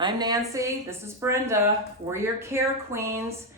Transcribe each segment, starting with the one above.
I'm Nancy, this is Brenda. We're your care queens.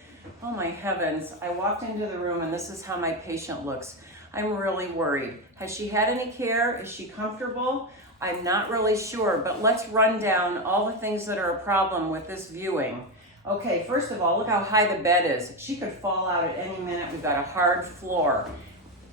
Oh my heavens, I walked into the room and this is how my patient looks. I'm really worried. Has she had any care? Is she comfortable? I'm not really sure, but let's run down all the things that are a problem with this viewing. Okay, first of all, look how high the bed is. She could fall out at any minute. We've got a hard floor.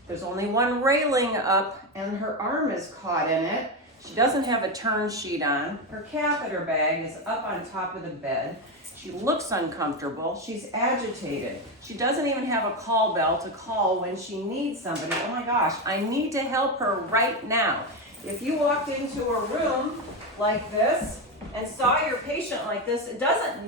There's only one railing up and her arm is caught in it. She doesn't have a turn sheet on. Her catheter bag is up on top of the bed. She looks uncomfortable. She's agitated. She doesn't even have a call bell to call when she needs somebody. Oh my gosh, I need to help her right now. If you walked into a room like this and saw your patient like this, it doesn't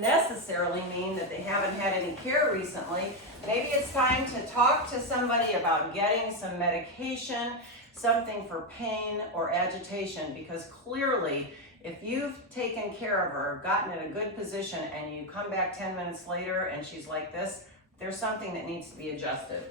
necessarily mean that they haven't had any care recently. Maybe it's time to talk to somebody about getting some medication, something for pain or agitation, because clearly if you've taken care of her, gotten in a good position, and you come back 10 minutes later and she's like this, there's something that needs to be adjusted.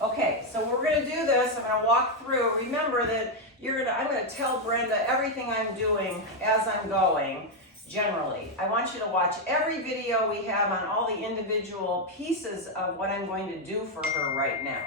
Okay, so we're gonna do this. I'm gonna walk through. Remember that I'm gonna tell Brenda everything I'm doing as I'm going, generally. I want you to watch every video we have on all the individual pieces of what I'm going to do for her right now.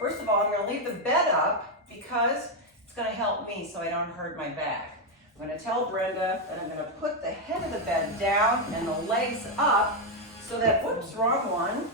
First of all, I'm gonna leave the bed up because it's gonna help me so I don't hurt my back. I'm gonna tell Brenda that I'm gonna put the head of the bed down and the legs up so that, whoops, wrong one,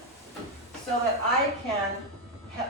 so that I can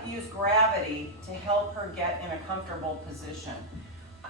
use gravity to help her get in a comfortable position.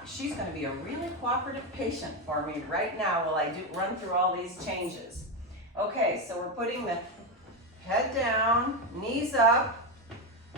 She's gonna be a really cooperative patient for me right now while I run through all these changes. Okay, so we're putting the head down, knees up.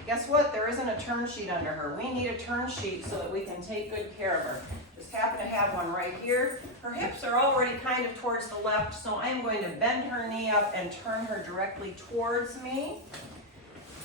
Guess what? There isn't a turn sheet under her. We need a turn sheet so that we can take good care of her. Just happen to have one right here. Her hips are already kind of towards the left, so I'm going to bend her knee up and turn her directly towards me.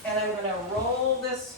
And I'm going to roll this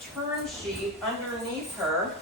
turn sheet underneath her,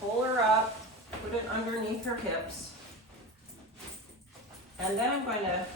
pull her up, put it underneath her hips, and then I'm going to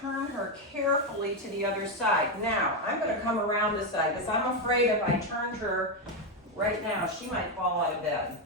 turn her carefully to the other side. Now, I'm going to come around this side because I'm afraid if I turned her right now, she might fall out of bed.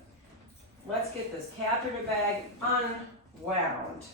Let's get this catheter bag unwound.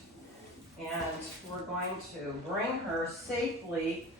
And we're going to bring her safely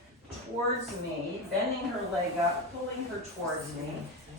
towards me, bending her leg up, pulling her towards me,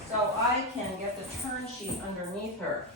so I can get the turn sheet underneath her.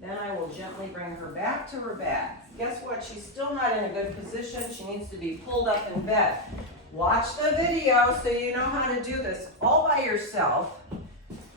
Then I will gently bring her back to her back. Guess what? She's still not in a good position. She needs to be pulled up in bed. Watch the video so you know how to do this all by yourself.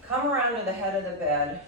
Come around to the head of the bed.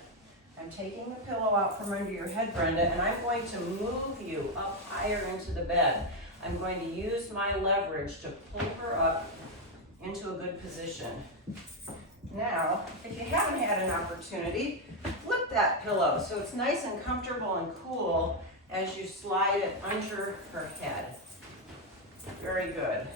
I'm taking the pillow out from under your head, Brenda, and I'm going to move you up higher into the bed. I'm going to use my leverage to pull her up into a good position. Now, if you haven't had an opportunity, flip that pillow so it's nice and comfortable and cool as you slide it under her head. Very good.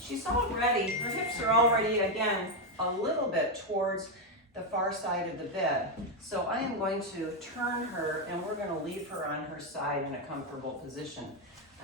She's already, her hips are already, again, a little bit towards the far side of the bed. So I am going to turn her and we're going to leave her on her side in a comfortable position.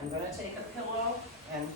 I'm going to take a pillow and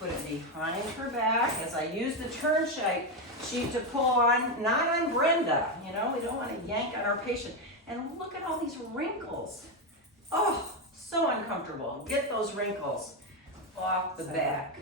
put it behind her back as I use the turn sheet to pull on, not on Brenda. You know, we don't want to yank on our patient. And look at all these wrinkles. Oh, so uncomfortable. Get those wrinkles off the back.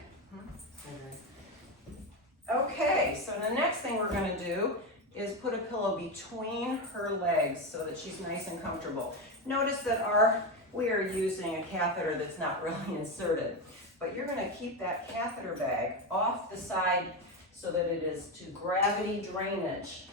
Okay, so the next thing we're going to do is put a pillow between her legs so that she's nice and comfortable. Notice that we are using a catheter that's not really inserted, but you're going to keep that catheter bag off the side so that it is to gravity drainage.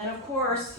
And of course,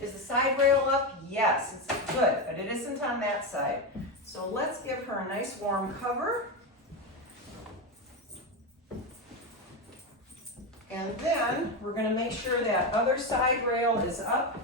is the side rail up? Yes, it's good, but it isn't on that side. So let's give her a nice warm cover. And then we're going to make sure that other side rail is up.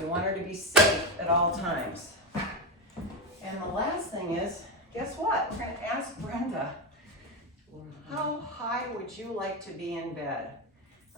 We want her to be safe at all times. And the last thing is, guess what? We're going to ask Brenda, how high would you like to be in bed?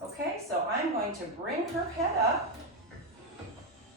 Okay, so I'm going to bring her head up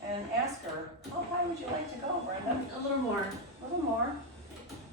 and ask her, how high would you like to go, Brenda? A little more. A little more.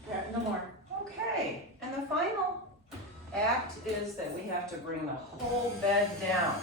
Yeah, no more. Okay, and the final act is that we have to bring the whole bed down.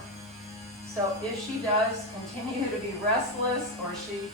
So if she does continue to be restless or she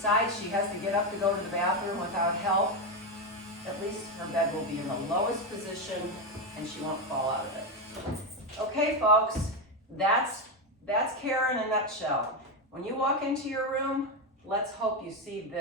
decides she has to get up to go to the bathroom without help, at least her bed will be in the lowest position and she won't fall out of it. Okay, folks, that's care in a nutshell. When you walk into your room, let's hope you see this.